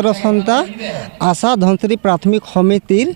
ছাত্ৰ সন্থা আশা ধনচিৰি প্ৰাথমিক সমিতিৰ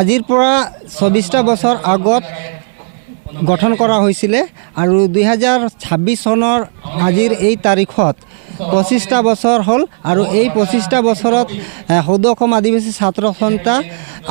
আজিৰ পৰা 24টা বছৰ আগত গঠন কৰা হৈছিলে আৰু 2026 চনৰ আজিৰ এই তাৰিখত 25টা বছৰ হ'ল আৰু এই 25টা বছৰত সদৌ অসম আদিবাসী ছাত্ৰ সন্থা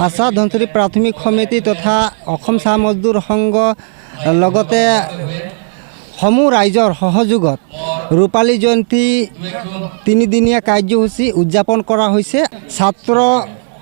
আশা ধনচিৰি প্ৰাথমিক সমিতি তথা অসম চাহ মজদুৰ সংঘ লগতে সমূহ ৰাইজৰ সহযোগত ৰূপালী জয়ন্তী তিনিদিনীয়া কাৰ্যসূচী উদযাপন কৰা হৈছে। ছাত্ৰ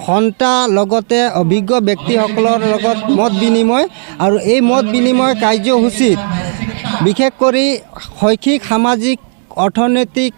সন্থা লগতে অভিজ্ঞ ব্যক্তিসকলৰ লগত মত বিনিময় আৰু এই মত বিনিময় কাৰ্যসূচীত বিশেষ কৰি শৈক্ষিক সামাজিক অৰ্থনৈতিক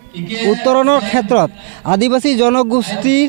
উত্তৰণৰ ক্ষেত্ৰত আদিবাসী জনগোষ্ঠীৰ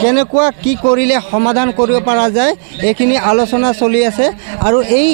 কেনেকুৱা কি কৰিলে সমাধান কৰিব পৰা যায় এইখিনি আলোচনা চলি আছে আৰু এই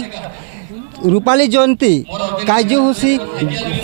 ৰূপালী জয়ন্তী কাৰ্যসূচী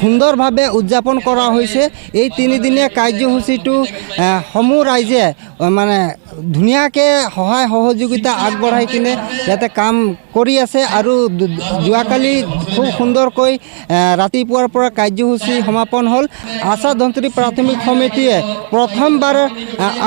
সুন্দৰভাৱে উদযাপন কৰা হৈছে। এই তিনিদিনীয়া কাৰ্যসূচীটো সমূহ ৰাইজে মানে ধুনীয়াকৈ সহায় সহযোগিতা আগবঢ়াই কিনে ইয়াতে কাম কৰি আছে আৰু যোৱাকালি খুব সুন্দৰকৈ ৰাতিপুৱাৰ পৰা কাৰ্যসূচী সমাপন হ'ল। আশা ধনচিৰি প্ৰাথমিক সমিতিয়ে প্ৰথমবাৰ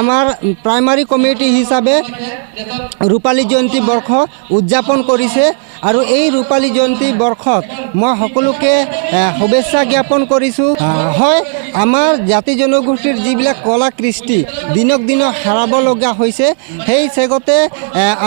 আমাৰ প্ৰাইমাৰী কমিটি হিচাপে ৰূপালী জয়ন্তী বৰ্ষ উদযাপন কৰিছে আৰু এই ৰূপালী জয়ন্তী বৰ্ষত মই সকলোকে শুভেচ্ছা জ্ঞাপন কৰিছোঁ। হয়, আমাৰ জাতি জনগোষ্ঠীৰ যিবিলাক কলা কৃষ্টি দিনক দিনে হেৰাবলগীয়া হৈছে, সেই চেগতে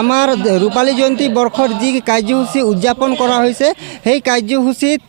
আমাৰ ৰূপালী জয়ন্তী বৰ্ষৰ যি কাৰ্যসূচী উদযাপন কৰা হৈছে সেই কাৰ্যসূচীত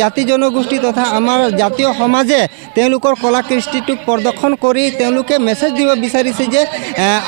জাতি জনগোষ্ঠী তথা আমাৰ জাতীয় সমাজে তেওঁলোকৰ কলা কৃষ্টিটোক প্ৰদৰ্শন কৰি তেওঁলোকে মেছেজ দিব বিচাৰিছে যে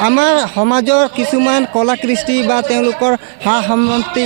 আমাৰ সমাজৰ কিছুমান কলা কৃষ্টি বা তেওঁলোকৰ সা সামগ্ৰী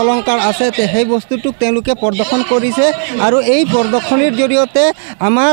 অলংকাৰ আছে, সেই বস্তুটোক তেওঁলোকে প্ৰদৰ্শন কৰিছে আৰু এই প্ৰদৰ্শনীৰ জৰিয়তে আমাৰ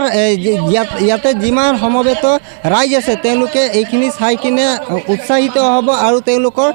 ইয়াতে যিমান সমবেত ৰাইজ আছে তেওঁলোকে এইখিনি চাই কিনে উৎসাহিত হ'ব আৰু তেওঁলোকৰ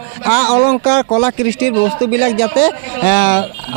অলংকাৰ কলা কৃষ্টিৰ বস্তুবিলাক যাতে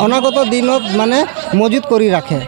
অনাগত দিনত মানে মজুত কৰি ৰাখে।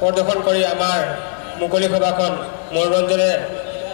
প্ৰদৰ্শন কৰি আমাৰ মুকলি সভাখন মনোৰঞ্জনে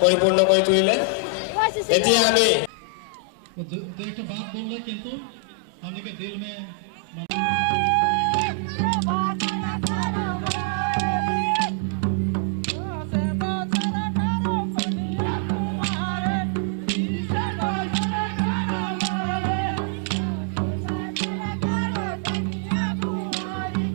পৰিপূৰ্ণ কৰি তুলিলে। এতিয়া আমি एक बात बोल रहे किंतु हमने के दिल में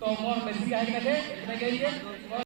तो मोर बेसिक है